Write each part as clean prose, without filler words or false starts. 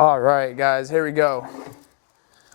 All right, guys, here we go.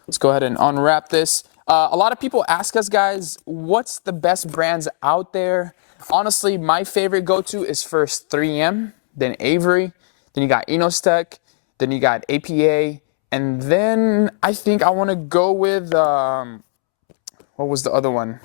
Let's go ahead and unwrap this. A lot of people ask us, guys, what's the best brands out there? Honestly, my favorite go-to is first 3M, then Avery, then you got Inostech, then you got APA, and then I think I want to go with, what was the other one?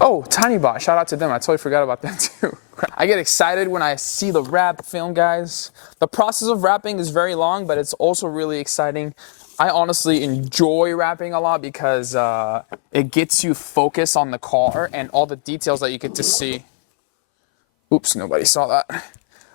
Oh, TinyBot, shout out to them. I totally forgot about them too. I get excited when I see the wrap film, guys. The process of wrapping is very long, but it's also really exciting. I honestly enjoy wrapping a lot because it gets you focused on the car and all the details that you get to see. Oops, nobody saw that.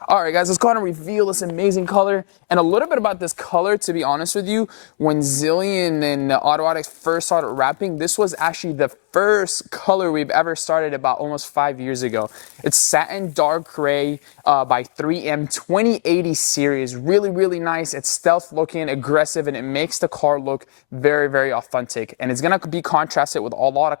All right, guys, let's go ahead and reveal this amazing color. And a little bit about this color, to be honest with you, when Zillion and Autoaddicts first started wrapping, this was actually the first color we've ever started about almost 5 years ago. It's satin dark gray by 3M 2080 series. Really, really nice. It's stealth looking, aggressive, and it makes the car look very, very authentic. And it's gonna be contrasted with a lot of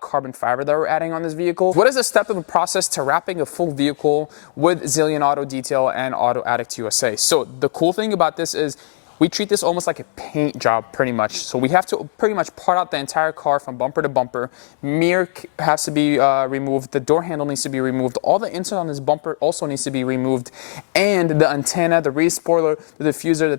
carbon fiber that we're adding on this vehicle. What is the step of the process to wrapping a full vehicle with Zillion Auto Detail and AutoAddictUSA? So the cool thing about this is we treat this almost like a paint job pretty much. So we have to pretty much part out the entire car from bumper to bumper. Mirror has to be removed. The door handle needs to be removed. All the insert on this bumper also needs to be removed. And the antenna, the rear spoiler, the diffuser, the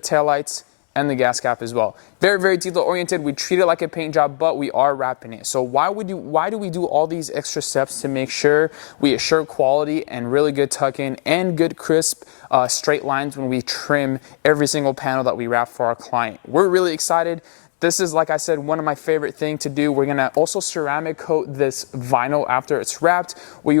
taillights, and the gas cap as well. Very, very detail oriented. We treat it like a paint job, but we are wrapping it. So why do we do all these extra steps to make sure we assure quality and really good tuck-in and good crisp straight lines when we trim every single panel that we wrap for our client? We're really excited. This is, like I said, one of my favorite things to do. We're gonna also ceramic coat this vinyl after it's wrapped. We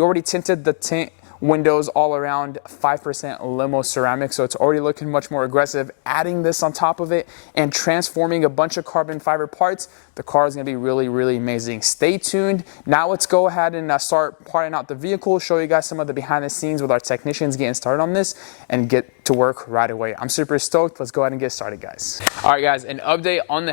already tinted the tint windows all around 5% limo ceramic, so it's already looking much more aggressive. Adding this on top of it and transforming a bunch of carbon fiber parts, the car is going to be really, really amazing. Stay tuned. Now let's go ahead and start parting out the vehicle, show you guys some of the behind the scenes with our technicians getting started on this, and get to work right away. I'm super stoked. Let's go ahead and get started, guys. All right, guys, an update on the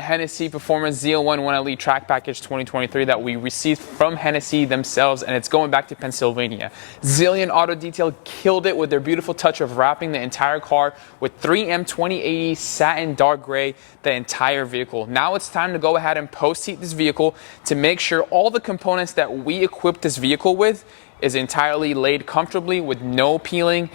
Hennessey Performance ZL1 1LE Track Package 2023 that we received from Hennessey themselves, and it's going back to Pennsylvania. Zillion Auto Detail killed it with their beautiful touch of wrapping the entire car with 3M 2080 satin dark gray, the entire vehicle. Now it's time to go ahead and post-heat this vehicle to make sure all the components that we equipped this vehicle with is entirely laid comfortably with no peeling,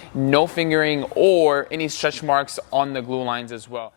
no fingering, or any stretch marks on the glue lines as well.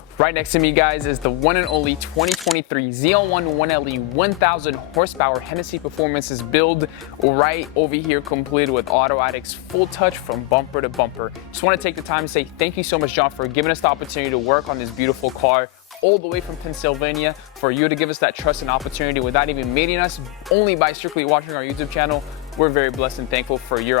Right next to me, guys, is the one and only 2023 ZL1 1LE 1000 horsepower Hennessey Performances build right over here, completed with AutoAddicts full touch from bumper to bumper. Just want to take the time to say thank you so much, John, for giving us the opportunity to work on this beautiful car all the way from Pennsylvania, for you to give us that trust and opportunity without even meeting us, only by strictly watching our YouTube channel. We're very blessed and thankful for your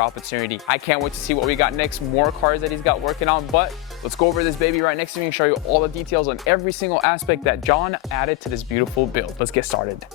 opportunity. I can't wait to see what we got next, more cars that he's got working on, but let's go over this baby right next to me and show you all the details on every single aspect that John added to this beautiful build. Let's get started.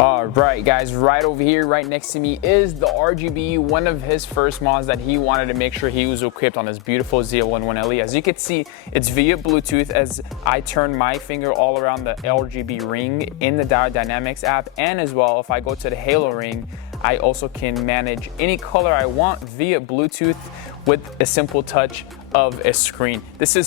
All right, guys, right over here, right next to me is the RGB, one of his first mods that he wanted to make sure he was equipped on this beautiful ZL1 1LE. As you can see, it's via Bluetooth as I turn my finger all around the RGB ring in the Diode Dynamics app, and as well, if I go to the Halo ring, I also can manage any color I want via Bluetooth with a simple touch of a screen. This is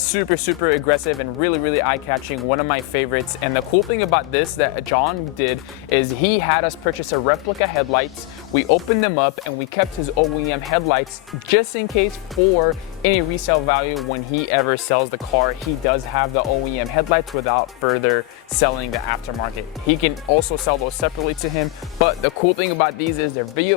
super, super aggressive and really, really eye-catching, one of my favorites. And the cool thing about this that John did is he had us purchase a replica headlights. We opened them up and we kept his OEM headlights just in case for any resale value when he ever sells the car. He does have the OEM headlights without further selling the aftermarket. He can also sell those separately to him, but the cool thing about these is they're via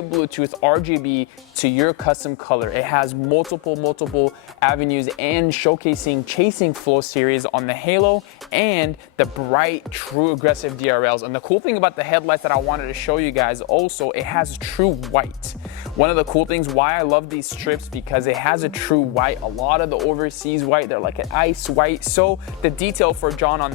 Bluetooth RGB to your custom color. It has multiple avenues and showcasing Chasing Flow series on the Halo and the bright, true aggressive DRLs. And the cool thing about the headlights that I wanted to show you guys also, it has true white. One of the cool things why I love these strips, because it has a true white. A lot of the overseas white, they're like an ice white. So the detail for John on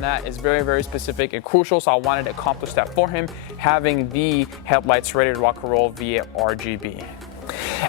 that is very, very specific and crucial. So I wanted to accomplish that for him, having the headlights ready to rock and roll via RGB.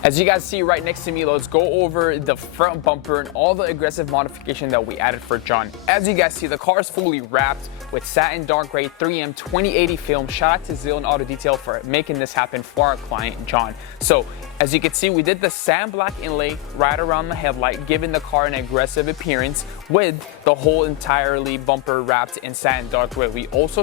As you guys see right next to me, let's go over the front bumper and all the aggressive modification that we added for John. As you guys see, the car is fully wrapped with satin dark gray 3M 2080 film. Shout out to Zeal and Auto Detail for making this happen for our client, John. So as you can see, we did the satin black inlay right around the headlight, giving the car an aggressive appearance with the whole entirely bumper wrapped in satin dark gray. We also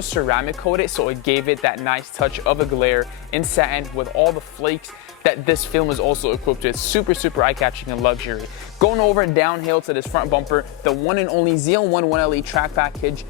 ceramic coated it, so it gave it that nice touch of a glare in satin with all the flakes that this film is also equipped with. Super, super eye-catching and luxury. Going over downhill to this front bumper, the one and only ZL1 1LE track package,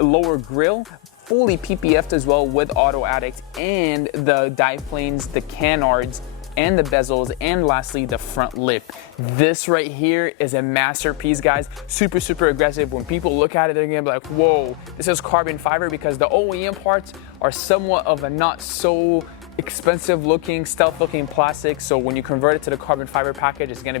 lower grille, fully PPF'd as well with Auto Addict, and the dive planes, the canards, and the bezels, and lastly the front lip. This right here is a masterpiece, guys. Super, super aggressive. When people look at it, they're gonna be like, whoa, this is carbon fiber, because the OEM parts are somewhat of a not so expensive looking, stealth looking plastic. So when you convert it to the carbon fiber package, it's gonna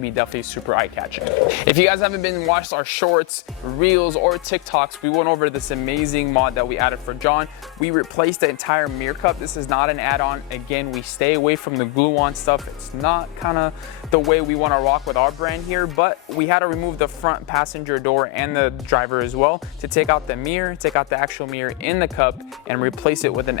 be definitely super eye catching. If you guys haven't been watched our shorts, reels, or TikToks, we went over this amazing mod that we added for John. We replaced the entire mirror cup. This is not an add-on. Again, we stay away from the glue-on stuff. It's not kind of the way we want to rock with our brand here, but we had to remove the front passenger door and the driver as well to take out the mirror, take out the actual mirror in the cup, and replace it with an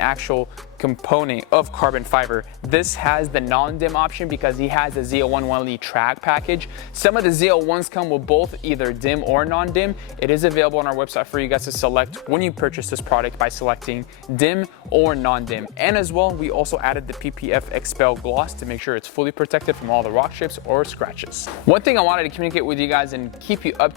actual component of carbon fiber. This has the non-dim option because he has the ZL1 1LE track package. Some of the ZL1s come with both either dim or non-dim. It is available on our website for you guys to select when you purchase this product by selecting dim or non-dim. And as well, we also added the PPF Expel gloss to make sure it's fully protected from all the rock chips or scratches. One thing I wanted to communicate with you guys and keep you up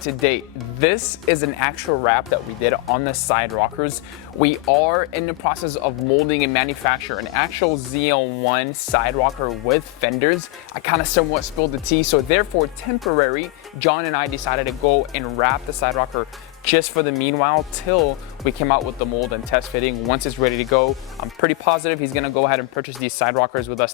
to date, this is an actual wrap that we did on the side rockers. We are in the process of molding and manufacture an actual ZL1 side rocker with fenders. I kind of somewhat spilled the tea, so therefore temporary, John and I decided to go and wrap the side rocker just for the meanwhile till we came out with the mold and test fitting. Once it's ready to go, I'm pretty positive he's gonna go ahead and purchase these side rockers with us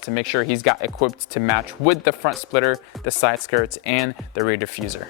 to make sure he's got equipped to match with the front splitter, the side skirts, and the rear diffuser.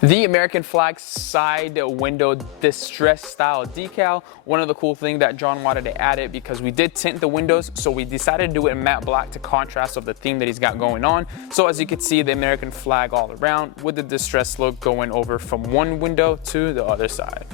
The American flag side window distress style decal. One of the cool things that John wanted to add it because we did tint the windows, so we decided to do it in matte black to contrast of the theme that he's got going on. So as you can see, the American flag all around with the distress look going over from one window to the other side.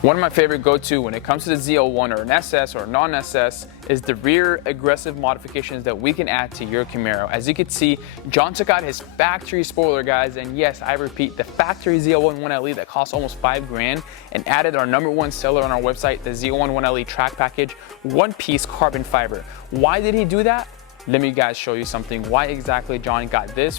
One of my favorite go-to when it comes to the ZL1 or an SS or non-SS is the rear aggressive modifications that we can add to your Camaro. As you can see, John took out his factory spoiler, guys, and yes, I repeat, the factory ZL1 1LE that costs almost $5 grand, and added our #1 seller on our website, the ZL1 1LE track package, one-piece carbon fiber. Why did he do that? Let me guys show you something why exactly John got this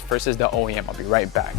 versus the OEM. I'll be right back.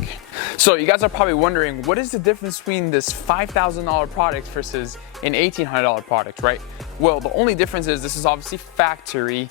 So you guys are probably wondering, what is the difference between this $5,000 product versus an $1,800 product, right? Well, the only difference is this is obviously factory.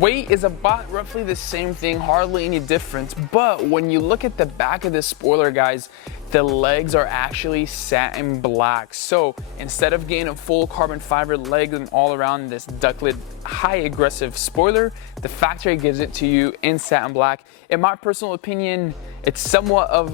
Weight is about roughly the same thing, hardly any difference. But when you look at the back of this spoiler, guys, the legs are actually satin black. So instead of getting a full carbon fiber leg and all around this ductlet high aggressive spoiler, the factory gives it to you in satin black. In my personal opinion, it's somewhat of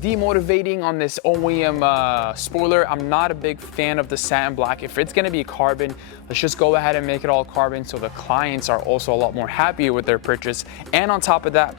demotivating on this OEM spoiler. I'm not a big fan of the satin black. If it's gonna be carbon, let's just go ahead and make it all carbon so the clients are also a lot more happier with their purchase. And on top of that,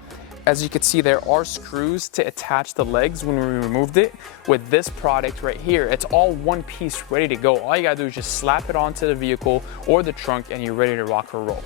as you can see, there are screws to attach the legs when we removed it. With this product right here, it's all one piece ready to go. All you gotta do is just slap it onto the vehicle or the trunk and you're ready to rock or roll.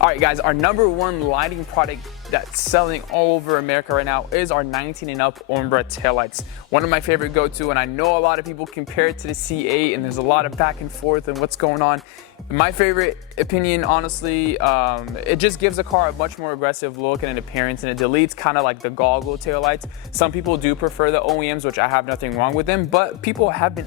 All right, guys, our #1 lighting product that's selling all over America right now is our 19 and up UMBRA taillights. One of my favorite go-to, and I know a lot of people compare it to the C8 and there's a lot of back and forth and what's going on. My favorite opinion, honestly, it just gives the car a much more aggressive look and an appearance, and it deletes kind of like the goggle taillights. Some people do prefer the OEMs, which I have nothing wrong with them, but people have been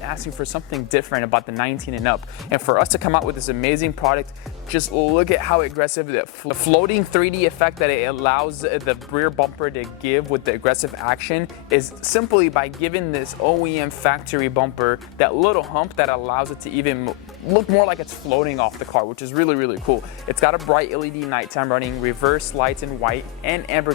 asking for something different about the 19 and up. And for us to come out with this amazing product, just look at how aggressive the floating 3D effect that it allows the rear bumper to give with the aggressive action is simply by giving this OEM factory bumper that little hump that allows it to even look more like it's floating off the car, which is really, really cool. It's got a bright LED nighttime running, reverse lights in white, and amber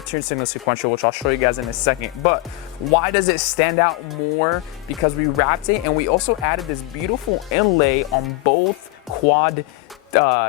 turn signal sequential, which I'll show you guys in a second. But why does it stand out more? Because we wrapped it and we also added this beautiful inlay on both quad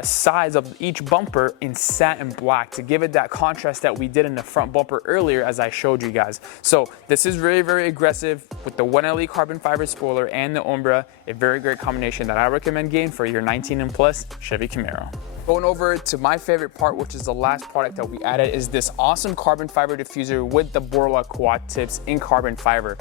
sides of each bumper in satin black to give it that contrast that we did in the front bumper earlier, as I showed you guys. So this is very, very aggressive with the 1LE carbon fiber spoiler and the UMBRA, a very great combination that I recommend getting for your 19 and plus Chevy Camaro. Going over to my favorite part, which is the last product that we added, is this awesome carbon fiber diffuser with the Borla quad tips in carbon fiber.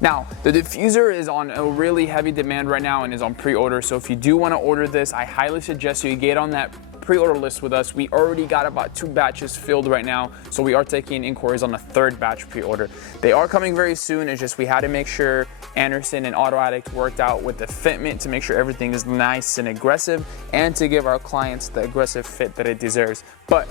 Now, the diffuser is on a really heavy demand right now and is on pre-order. So if you do want to order this, I highly suggest you get on that pre-order list with us. We already got about 2 batches filled right now. So we are taking inquiries on the 3rd batch pre-order. They are coming very soon. It's just we had to make sure Anderson and Auto Addict worked out with the fitment to make sure everything is nice and aggressive and to give our clients the aggressive fit that it deserves. But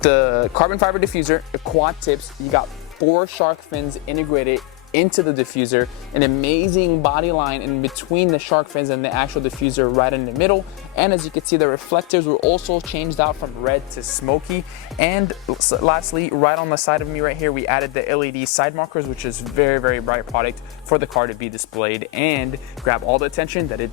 the carbon fiber diffuser, the quad tips, you got 4 shark fins integrated into the diffuser, an amazing body line in between the shark fins and the actual diffuser right in the middle. And as you can see, the reflectors were also changed out from red to smoky. And lastly, right on the side of me right here, we added the LED side markers, which is very, very bright product for the car to be displayed and grab all the attention that it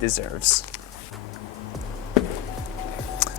deserves.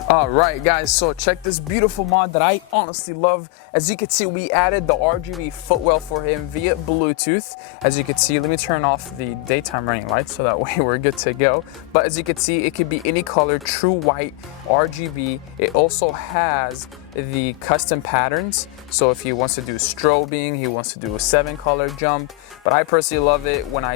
All right, guys, so check this beautiful mod that I honestly love. As you can see, we added the RGB footwell for him via Bluetooth. As you can see, let me turn off the daytime running lights so that way we're good to go. But as you can see, it could be any color, true white, RGB. It also has the custom patterns. So if he wants to do strobing, he wants to do a 7-color jump. But I personally love it when I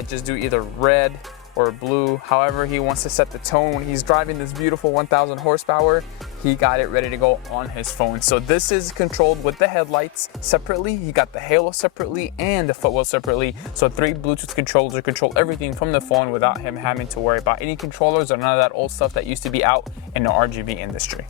just do either red or blue, however he wants to set the tone. When he's driving this beautiful 1000 horsepower, he got it ready to go on his phone. So this is controlled with the headlights separately. He got the halo separately and the footwell separately. So 3 Bluetooth controllers to control everything from the phone without him having to worry about any controllers or none of that old stuff that used to be out in the RGB industry.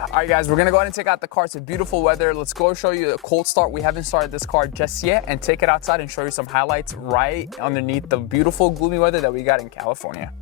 All right, guys, we're gonna go ahead and take out the car. It's a beautiful weather. Let's go show you a cold start. We haven't started this car just yet, and take it outside and show you some highlights right underneath the beautiful gloomy weather that we got in California.